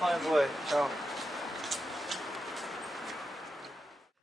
Fajn boj, čau.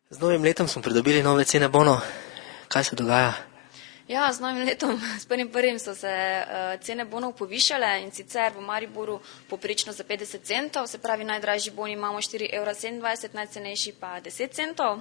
Z novim letom smo pridobili nove cene bonov. Kaj se dogaja? Ja, z novim letom, s 1.1. so se cene bonov povišale in sicer v Mariboru poprečno za 50 centov, se pravi najdražji boni imamo 4,27 €, najcenejši pa 10 centov.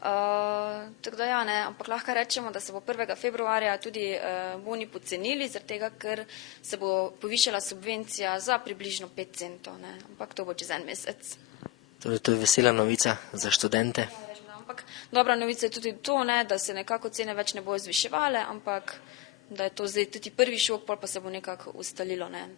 Tako da ja, ne, ampak lahko rečemo, da se bo 1. februarja tudi boni pocenili, zaradi tega, ker se bo povišala subvencija za približno 5 centov, ne, ampak to bo čez en mesec. Torej, to je vesela novica za študente. Ampak dobra novica je tudi to, ne, da se nekako cene več ne bojo zviševale, ampak da je to zdaj tudi prvi šok, pa se bo nekako ustalilo. Ne.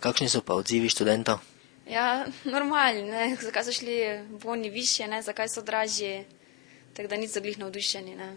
Kakšni so pa odzivi študentov? Ja, normalni, ne, zakaj so šli boni višje, ne, zakaj so dražji, tako da niso glih navdušeni. Ne.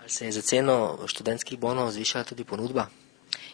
Ali se je za ceno študentskih bonov zvišala tudi ponudba?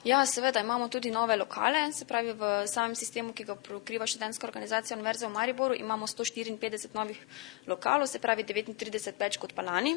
Ja, seveda, imamo tudi nove lokale, se pravi v samem sistemu, ki ga pokriva študentska organizacija Univerze v Mariboru, imamo 154 novih lokalov, se pravi 39 več kot pa lani.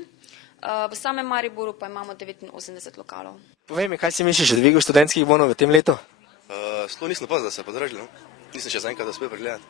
V samem Mariboru pa imamo 89 lokalov. Povej mi, kaj si misliš o dvigu študentskih bonov v tem letu? Sploh nisem opazil, da se je podražilo. Nisem še zaenkrat uspel pregledati.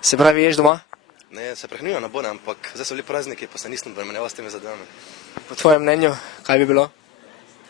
Se pravi, ješ doma? Ne, se prehranjujem na bone, ampak zdaj so bili prazniki, pa se nisem obremenjeval s temi zadevami. Po tvojem mnenju, kaj bi bilo?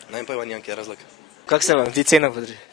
Ne vem pa Ivan, kje je razlog. Kako se vam zdi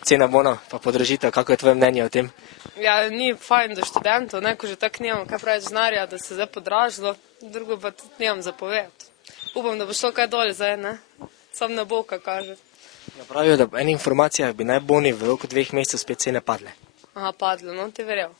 cena bonov pa podražitev? Kako je tvoje mnenje o tem? Ja, ni fajn do študentov, ne, ko že tako nimam kaj preveč denarja, da se zdaj podražilo, drugo pa tudi nimam za povedati. Upam, da bo šlo kaj dol zdaj, ne, sam ne bo, kaj kaže. Ja, pravijo, da po enih informacijah bi naj boni v roku 2 mesecev spet cene padle. Aha, padlo, no, ti verjel.